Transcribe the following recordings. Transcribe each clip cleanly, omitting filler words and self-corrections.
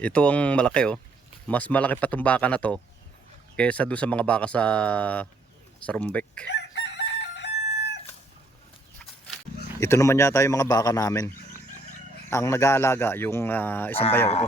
Ito ang malaki oh. Mas malaki pa tong baka na to kaysa doon sa mga baka sa Rumbek. Ito naman yata yung mga baka namin. Ang nag-aalaga yung isang bayaw ko.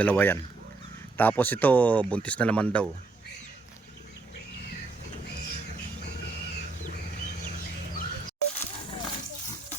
Dalawa yan. Tapos ito buntis na naman daw.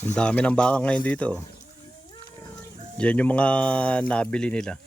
Ang dami ng baka ngayon dito. Diyan yung mga nabili nila.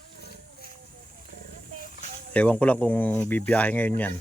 Ewan ko lang kung bibiyahe ngayon yan.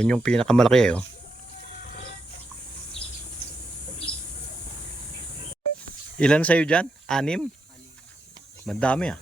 Yan yung pinakamalaki oh. Ilan sa'yo dyan? 6? Madami ah.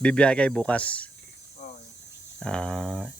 Bibiyahe kayo bukas.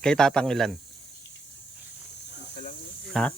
Kay tatang ilan? Ha?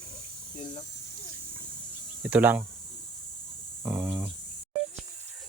Ito lang.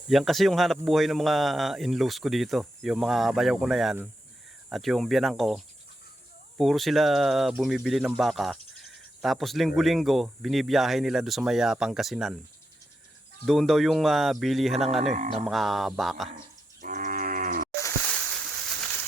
Yan kasi yung hanap buhay ng mga in-laws ko dito. Yung mga bayaw ko na yan at yung biyanan ko, puro sila bumibili ng baka. Tapos linggo-linggo binibiyahe nila doon sa may Pangasinan. Doon daw yung bilihan ng ng mga baka.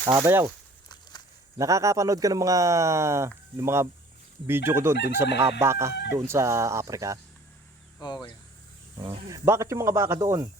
Bayaw. Nakakapanood ka ng mga video ko doon sa mga baka doon sa Africa. Okay. Bakit yung mga baka doon?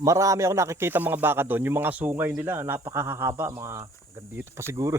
Marami ako nakikita mga baka doon, yung mga sungay nila napakahaba, mga gandito pa siguro.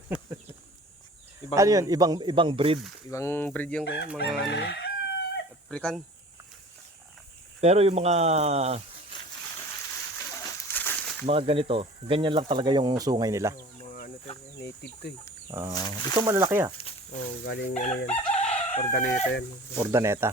Ano yun? Ibang breed. Ibang breed yung kaya, mga ano yun, African. Pero yung mga ganito, ganyan lang talaga yung sungay nila. Mga ano to, native to eh. Ito malalaki ah. Galing ano yan, Ordaneta yan. Ordaneta.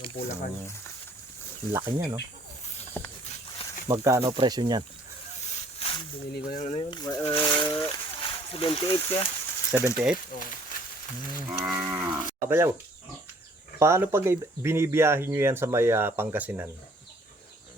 Ang Bulacan. Laki niya no. Magkano presyo niyan? Binili ko yung ano yun, 78 siya. 78? Oo. Bayaw, paano pag binibiyahe nyo yan sa may Pangasinan?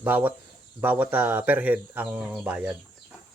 Bawat per head ang bayad.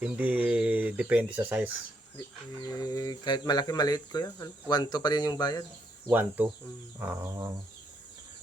Hindi depende sa size. Kahit malaki maliit ko yan, 1-2 pa din yung bayad. 1-2.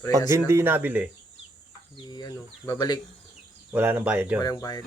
Pag Parehas hindi lang. nabili, Hindi babalik. wala nang bayad yun. Walang bayad.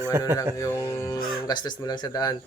Yung ano lang, yung gastos mo lang sa daan.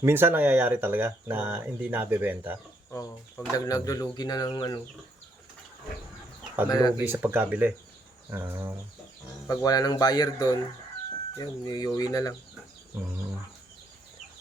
Minsan nangyayari talaga na hindi nabebenta. Pag naglulugi na ng ano. Pag lugi sa pagkabili. Pag wala nang buyer doon, yun, iuwi na lang.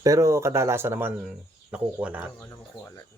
Pero kadalasan naman nakukuha lahat. Nakukuha lahat.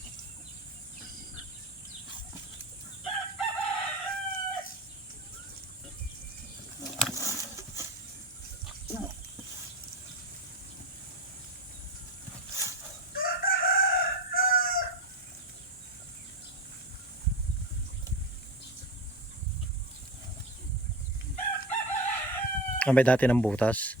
May dati ng butas.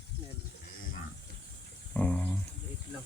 Wait lang.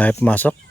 Tayo pumasok.